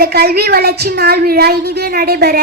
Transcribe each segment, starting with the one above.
இந்த கல்வி வளர்ச்சி நாள் விழா இனிதே நடைபெற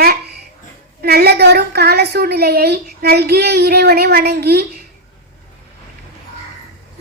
நல்லதோறும் கால சூழ்நிலையை நல்கிய இறைவனை வணங்கி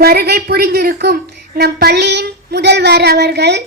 வருகை புரிந்திருக்கும் நம் பள்ளியின் முதல்வர் அவர்கள்,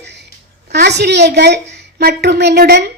ஆசிரியர்கள் மற்றும் என்னுடன்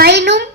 பயிலும்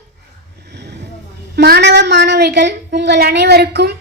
மாணவ மாணவிகள் உங்கள் அனைவருக்கும்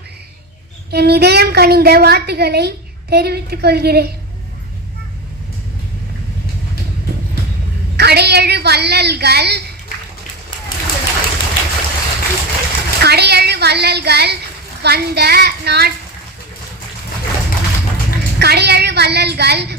என் இதயம் கனிந்த வாழ்த்துக்களை தெரிவித்துக் கொள்கிறேன். கடையெழு வள்ளல்கள்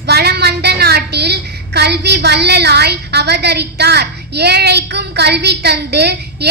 வளம் வந்த நாட்டில் கல்வி வள்ளலாய் அவதரித்தார். ஏழைக்கும் கல்வி தந்து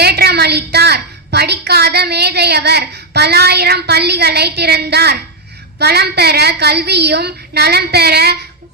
ஏற்றமளித்தார். படிக்காத மேதையவர் பலாயிரம் பள்ளிகளை திறந்தார். வளம் பெற கல்வியும் நலம் பெற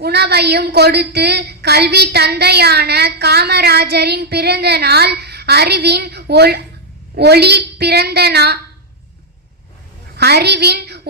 உணவையும் கொடுத்து கல்வி தந்தையான காமராஜரின் பிறந்த நாள் அறிவின்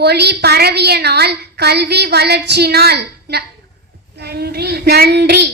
ஒளி பரவிய நாள், கல்வி வளர்ச்சி நாள். நன்றி.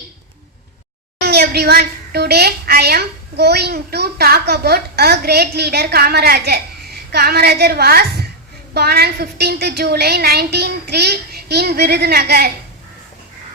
Everyone, today I am going to talk about a great leader, Kamarajar. Kamarajar was born on 15th July 1903 in Virudhunagar.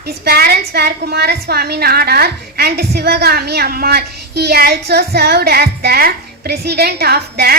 His parents were Kumaraswamy Nadar and Sivagami Ammal. He also served as the president of the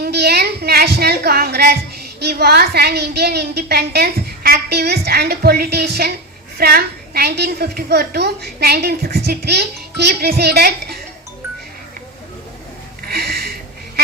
Indian National Congress. He was an Indian independence activist and politician from 1954 to 1963. He presided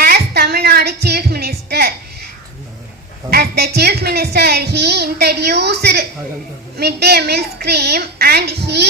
as Tamil Nadu Chief Minister. As the Chief Minister, he introduced midday meal scheme and he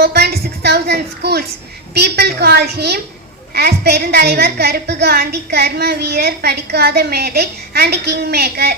opened 6,000 schools. People call him as Perundalaivar, Karuppu Gandhi, Karma Veerar, Padikada Medai and Kingmaker.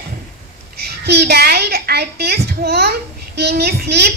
He died at his home in his sleep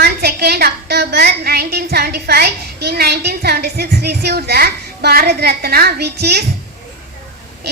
on 2nd October 1975. In 1976, received the Bharat Ratna, which is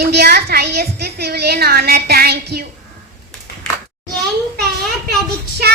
India's highest civilian honor. Thank you. என் பெயர் பிரதீக்ஷா.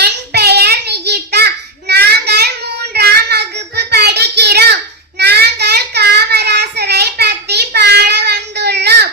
என் பெயர் நிகிதா. நாங்கள் 3ஆம் வகுப்பு படிக்கிறோம். நாங்கள் காமராசரை பற்றி பாட வந்துள்ளோம்.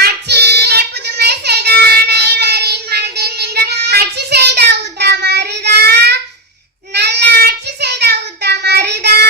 ஆட்சியிலே புதுமை செய்த அனைவரின் மனதில் நின்ற ஆட்சி செய்த உத்தமருதா, நல்ல ஆட்சி செய்த உத்தமருதா.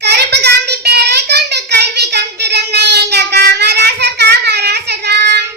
கருப்பு காந்தி பேரை கொண்டு கல்வி கண் திறந்த எங்க காமராசர் காமராசர் தான்.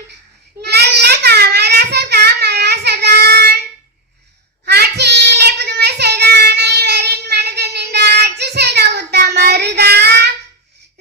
நல்ல காமராசர் காமராசர் தான். ஆட்சியிலே புதுமை செய்த அனைவரின் மனதில் நின்ற ஆட்சி செய்த உத்தமருதா,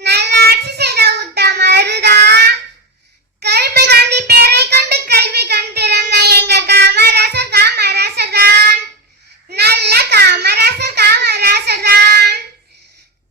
நல்ல ஆட்சி செய்த உத்தமருதா. கருப்பு காந்தி பேரை கொண்டு கல்வி கண் திறந்த எங்க காமராசர் காமராசர் தான். நல்ல காமராசர் காமராசர் தான்.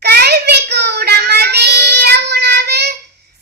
கல்வி கூட மதிய உணவு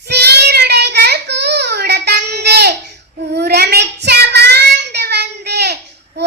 சீருடைகள் கூட தந்து ஊரமெச்ச வாழ்ந்து வந்து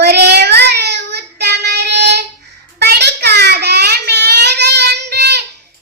ஒரே ஒரு உத்தமரே. படிக்காத மேதை என்று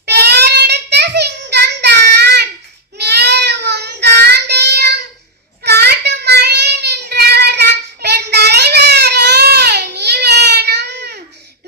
பேரெடுத்த சிங்கம் தான். நேருவும் காந்தியும் காட்டு மழை நின்றவர்தான். பெருந்தலைவரே நீ வேணும்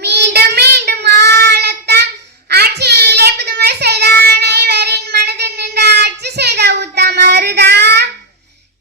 மீண்டும் மீண்டும் ஆளத்தான். ஆட்சியிலே புதுமை செய்த அனைவரின் மனதில் நின்ற ஆட்சி செய்த உத்தமருதா,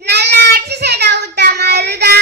நல்ல ஆட்சி செய்த உத்தமருதா.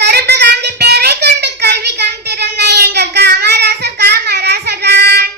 கருப்பு காந்தி பேரை கொண்டு கல்வி கண் திறந்த எங்க காமராசர் காமராசர் தான்.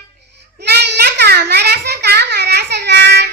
நல்ல காமராசர் காமராசர் தான்.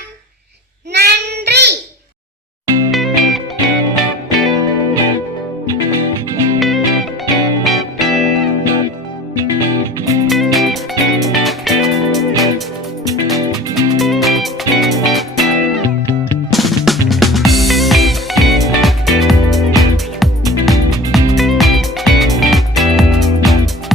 நன்றி.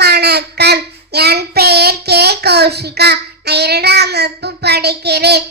வணக்கம். என் பெயர் கே. கௌஷிகா. நான் 2ஆம் வகுப்பு படிக்கிறேன்.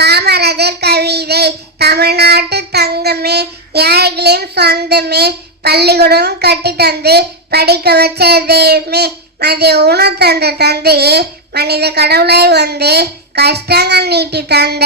காமராஜர் கவிதை. தமிழ்நாட்டு தங்கமே, ஏழைகளின் சொந்தமே, பள்ளிக்கூடம் கட்டி தந்து படிக்க வச்ச தெய்வமே, மதிய உணவு தந்த தந்தையே, மனித கடவுளை வந்து கஷ்டங்கள் நீட்டி தந்த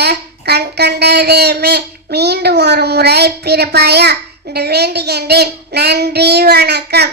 கண் கண்ட தெய்வமே, மீண்டும் ஒரு முறை பிறப்பாயா என்று வேண்டுகின்றேன். நன்றி, வணக்கம்.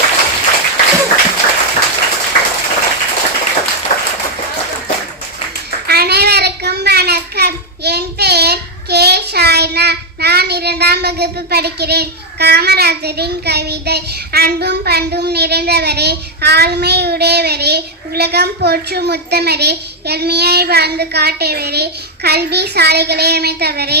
அனைவருக்கும் வணக்கம். என் பெயர் கே. ஷாய்னா. நான் 2ஆம் வகுப்பு படிக்கிறேன். காமராஜரின் கவிதை: அன்பும் பண்பும் நிறைந்தவரே, ஆளுமை உடையவரே, உலகம் போற்றும் முத்தமரே, எளிமையாய் வாழ்ந்து காட்டியவரே, கல்வி சாலைகளை அமைத்தவரே,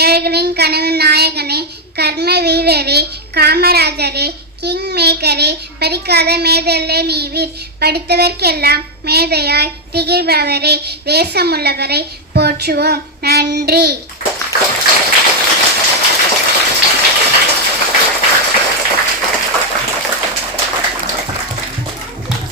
ஏழைகளின் கனவு நாயகனே, கர்ம வீரரே, காமராஜரே, கிங் மேக்கரே, படிக்காத மேதல்லே நீவீர், படித்தவர்க்கெல்லாம் மேதையாய் திகழ்பவரே, தேசமுள்ளவரை போற்றுவோம். நன்றி.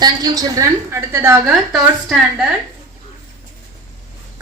Thank you children. அடுத்ததாக 3rd standard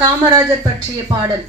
காமராஜர் பற்றிய பாடல்.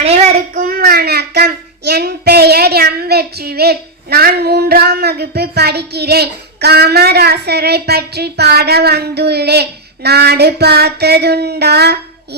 அனைவருக்கும் வணக்கம். என் பெயர் எம். வெற்றிவேல். நான் 3ஆம் வகுப்பு படிக்கிறேன். காமராசரை பற்றி பாட வந்துள்ளேன். நாடு பார்த்ததுண்டா,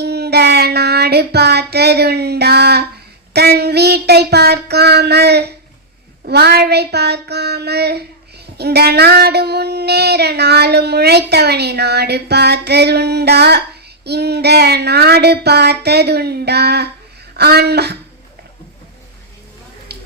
இந்த நாடு பார்த்ததுண்டா, தன் வீட்டை பார்க்காமல் வாழ்வை பார்க்காமல், இந்த நாடு முன்னேற நாளும் உழைத்தவனை நாடு பார்த்ததுண்டா, இந்த நாடு பார்த்ததுண்டா,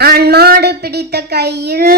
ஆண்மாடு பிடித்த கையில்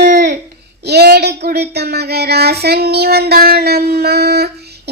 ஏடு கொடுத்த மகராசன் இவன்தான் அம்மா.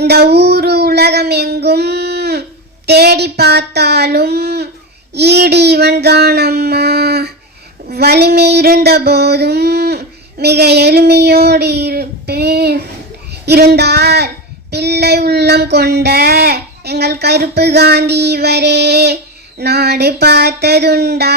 இந்த ஊரு உலகம் எங்கும் தேடி பார்த்தாலும் ஈடு இவன்தான் அம்மா. வலிமை இருந்த போதும் மிக எளிமையோடு இருந்தார் பிள்ளை உள்ளம் கொண்ட எங்கள் கருப்பு காந்தி இவரே. நாடு பார்த்ததுண்டா,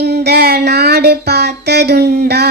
இந்த நாடு பார்த்ததுண்டா.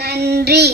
நன்றி.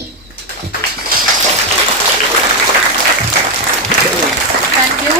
Thank you.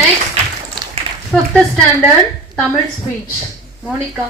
Next 5th standard Tamil speech. Monica.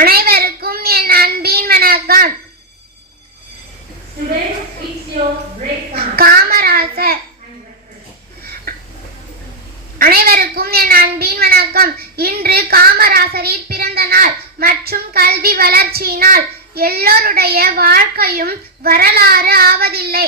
அனைவருக்கும் என் அன்பின் வணக்கம். காமராசர். அனைவருக்கும் என் அன்பின் வணக்கம். இன்று காமராசரின் பிறந்த நாள் மற்றும் கல்வி வளர்ச்சியினால் எல்லோருடைய வாழ்க்கையும் வரலாறு ஆவதில்லை.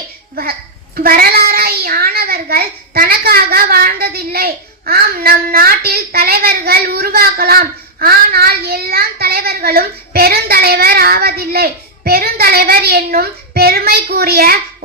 வரலாறாய் ஆனவர்கள் தனக்காக வாழ்ந்ததில்லை. ஆம், நம் நாட்டில் தலைவர்கள் உருவாக்கலாம். ஆனால் எல்லா தலைவர்களும் பெருந்தலைவர் ஆவதில்லை. பெருந்தலைவர் என்னும் பெருமை கூறிய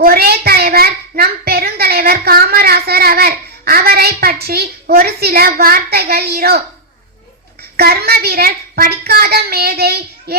ஒரே தலைவர் நம் பெருந்தலைவர் காமராசர் அவர். அவரை பற்றி ஒரு சில வார்த்தைகள் இதோ. கர்ம வீரர், படிக்காத மேதை,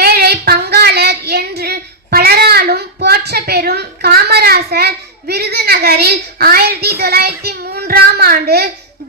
ஏழை பங்காளர் என்று பலராலும் போற்ற பெறும் காமராசர் விருதுநகரில் 1903ஆம் ஆண்டு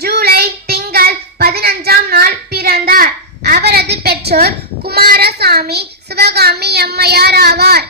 ஜூலை திங்கள் 15ஆம் நாள் பிறந்தார். அவரது பெற்றோர் குமாரசாமி, சிவகாமி அம்மையார் ஆவார்.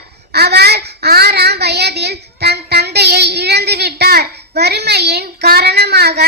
அவர் 6ஆம் வயதில் தன் தந்தையை இழந்துவிட்டார். வறுமையின் காரணமாக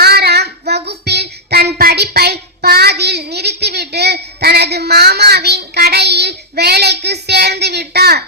6ஆம் வகுப்பில் தன் படிப்பை பாதியில் நிறுத்திவிட்டு தனது மாமாவின் கடையில் வேலைக்கு சேர்ந்து விட்டார்.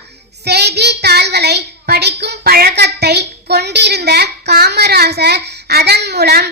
செய்தித்தாள்களை படிக்கும் பழக்கத்தை கொண்டிருந்த காமராசர் அதன் மூலம்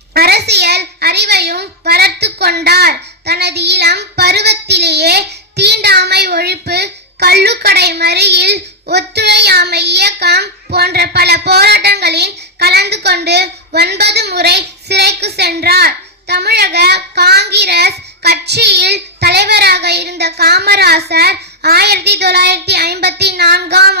அரசியல் அறிவையும் வளர்த்து கொண்டார். தனது இளம் பருவத்திலேயே தீண்டாமை ஒழிப்பு, கள்ளுக்கடை மறியல், ஒத்துழையாமை இயக்கம் போன்ற பல போராட்டங்களில் கலந்து கொண்டு 9 முறை சிறைக்கு சென்றார். தமிழக காங்கிரஸ் கட்சியில் தலைவராக இருந்த காமராசர் 1954ஆம்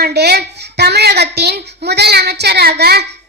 ஆண்டு தமிழகத்தின் முதலமைச்சராக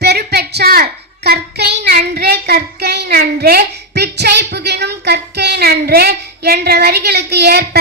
பெறுபெற்றார். கற்கை நன்றே, கற்கை நன்றே, பிச்சை புகினும் கற்கை நன்றே என்ற வரிகளுக்கு ஏற்ப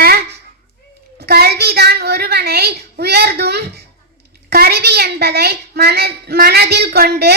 கல்விதான் ஒருவனை உயர்த்தும் கருவி என்பதை மனதில் கொண்டு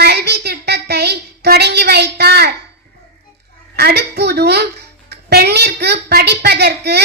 கல்வி திட்டத்தை தொடங்கி வைத்தார். அடுப்பதும் பெண்ணிற்கு படிப்பதற்கு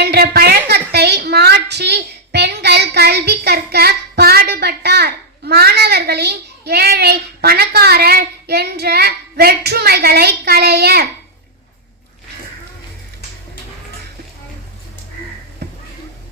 என்ற பழக்கத்தை மாற்றி பெண்கள் கல்வி கற்க பாடுபட்டார். மாணவர்களின் ஏழை பணக்காரர் என்ற வேற்றுமைகளை களைய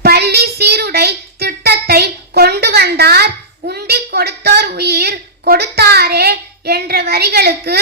பள்ளி சீருடை திட்டத்தை கொண்டு வந்தார். உண்டி கொடுத்தோர் உயிர் கொடுத்தாரே என்ற வரிகளுக்கு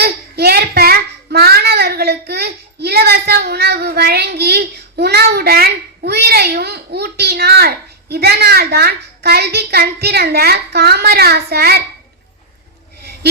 ஏற்ப மாணவர்களுக்கு இலவச உணவு வழங்கி உணவுடன் உயிரையும் ஊட்டினார். இதனால்தான் கல்வி கண் திறந்த காமராசர்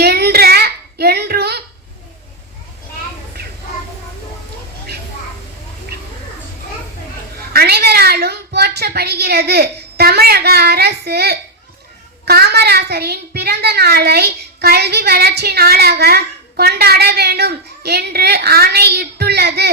என்றும் அனைவராலும் போற்றப்படுகிறது. தமிழக அரசு காமராசரின் பிறந்த நாளை கல்வி வளர்ச்சி நாளாக கொண்டாட வேண்டும் என்று ஆணையிட்டுள்ளது.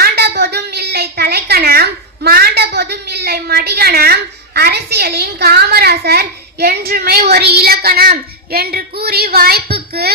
ஆண்டபோதும் இல்லை தலைக்கணம், மாண்டபோதும் இல்லை மடிகணம், அரசியலின் காமராசர் என்றுமே ஒரு இலக்கணம் என்று கூறி வாய்ப்புக்கு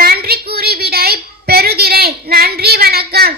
நன்றி கூறி விடை பெறுகிறேன். நன்றி, வணக்கம்.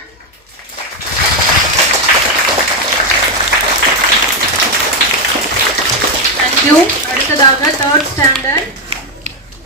தேங்க்யூ. அடுத்ததாக 3rd ஸ்டாண்டர்ட்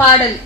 பாடல்.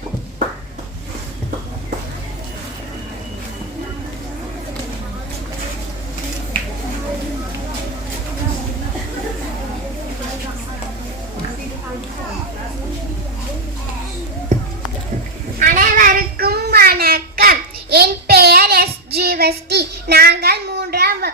அனைவருக்கும் வணக்கம். என் பெயர் எஸ். ஜீவஸ்ரீ. நாங்கள் 3ஆம்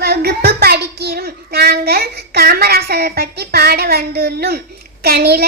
வகுப்பு படிக்கிறோம். நாங்கள் காமராசரை பற்றி பாட வந்துள்ளோம். கண்ணில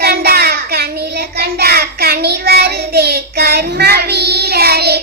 கண்டா கண்ணீர் வருதே கர்ம வீரரே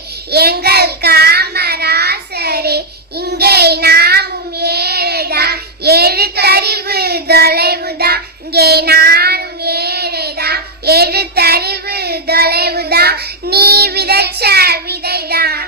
எங்கள் காமராசரே, இங்கே நாமும் ஏழைதான், எழுத்தறிவு தொலைவுதான், இங்கே நானும் ஏழைதான், எழுத்தறிவு தொலைவுதான், நீ விதைச்ச விதைதான்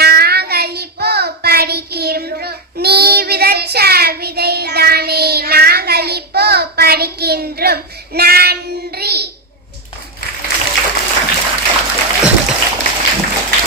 நாங்கள் இப்போ படிக்கின்றோம், நீ விதைச்ச விதைதானே நாங்கள் இப்போ படிக்கின்றோம். நன்றி.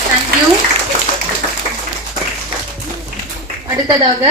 தேங்க்யூ. அடுத்ததாக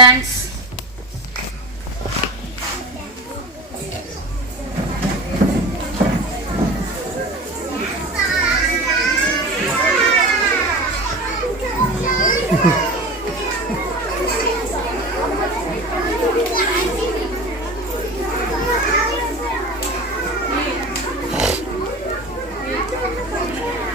dance.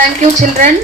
Thank you, children.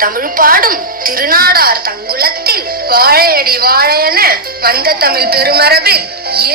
Tamil பாடும் திருநாடார் தங்குலத்தில் வாழையடி வாழையென வந்த தமிழ் பெருமரபில்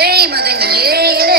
ஏழை மகன் ஏழை என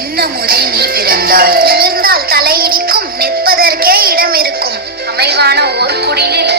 இன்னமுதே நீ பிறந்தாள். நிமிர்ந்தால் தலையிடிக்கும், நிற்பதற்கே இடம் இருக்கும் அமைவான ஓர் குடிலில்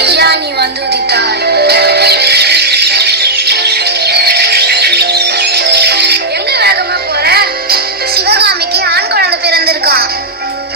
ஐயா நீ வந்து உதித்தாய். எங்க வேகமா போற? சிவகாமிக்கு ஆண் குழந்தை பிறந்திருக்கான்.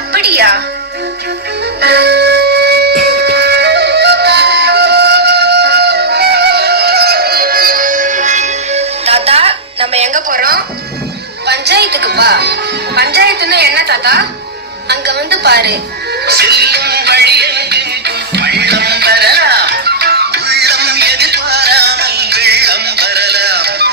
அப்படியா? நம்ம எங்க போறோம்? பஞ்சாயத்துக்கு வா. பஞ்சாயத்துன்னா என்ன தாத்தா? அங்க வந்து பாரு.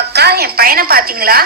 அக்கா என் பையனை பாத்தீங்களா?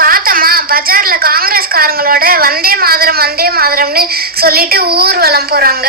பார்த்தம்மா. பஜார்ல காங்கிரஸ்காரங்களோட வந்தே மாதரம் வந்தே மாதரம்னு சொல்லிட்டு ஊர்வலம் போறாங்க.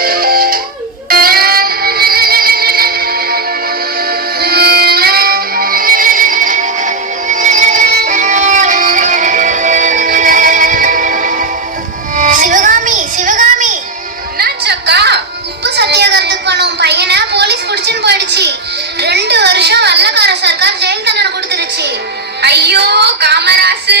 ஐயோ காமராசு!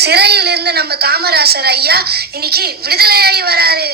சிறையில் இருந்த நம்ம காமராசர் ஐயா இன்னைக்கு விடுதலையாகி வராரு.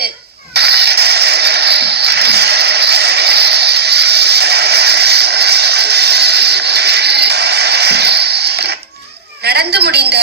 நடந்து முடிந்த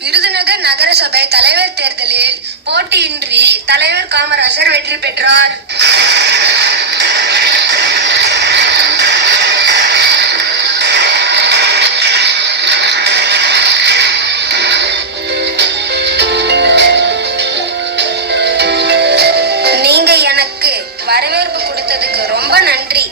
விருதுநகர் நகரசபை தலைவர் தேர்தலில் போட்டியின்றி தலைவர் காமராசர் வெற்றி பெற்றார். நீங்க எனக்கு வரவேற்பு கொடுத்ததுக்கு ரொம்ப நன்றி.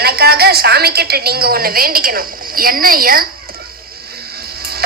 எனக்காக சாமி கிட்ட நீங்க ஒண்ணு வேண்டிக்கணும். என்ன ஐயா?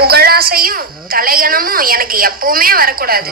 புகழாசையும் தலைகணமும் எனக்கு எப்பவுமே வரக்கூடாது.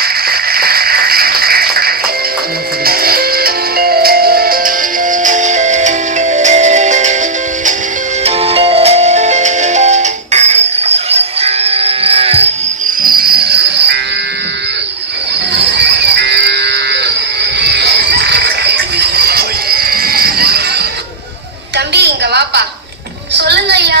சொல்லுங்க ஐயா.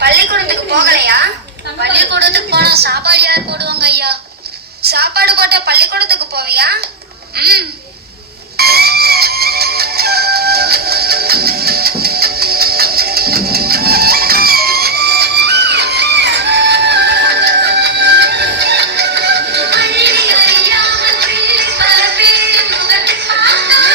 பள்ளிக்கூடத்துக்கு போகலையா? பள்ளிக்கூடத்துக்கு போனா சாப்பாடு யார் போடுவாங்க ஐயா? சாப்பாடு போட்ட பள்ளிக்கூடத்துக்கு போவியா?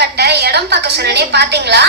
கட்ட இடம் பார்க்க சொன்னனே பாத்தீங்களா?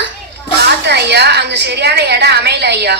பார்த்தேன் ஐயா, அங்க சரியான இடம் அமையல ஐயா.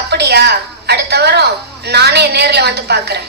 அப்படியா? அடுத்த வாரம் நானே நேர்ல வந்து பாக்குறேன்.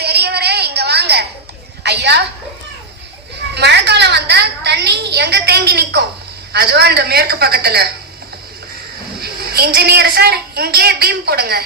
பெரியவரே இங்க வாங்க. ஐயா, மழைக்காலம் வந்தா தண்ணி எங்க தேங்கி நிக்கும்? அதுவும் அந்த மேற்கு பக்கத்துல. இன்ஜினியர் சார், இங்கே பீம் போடுங்க.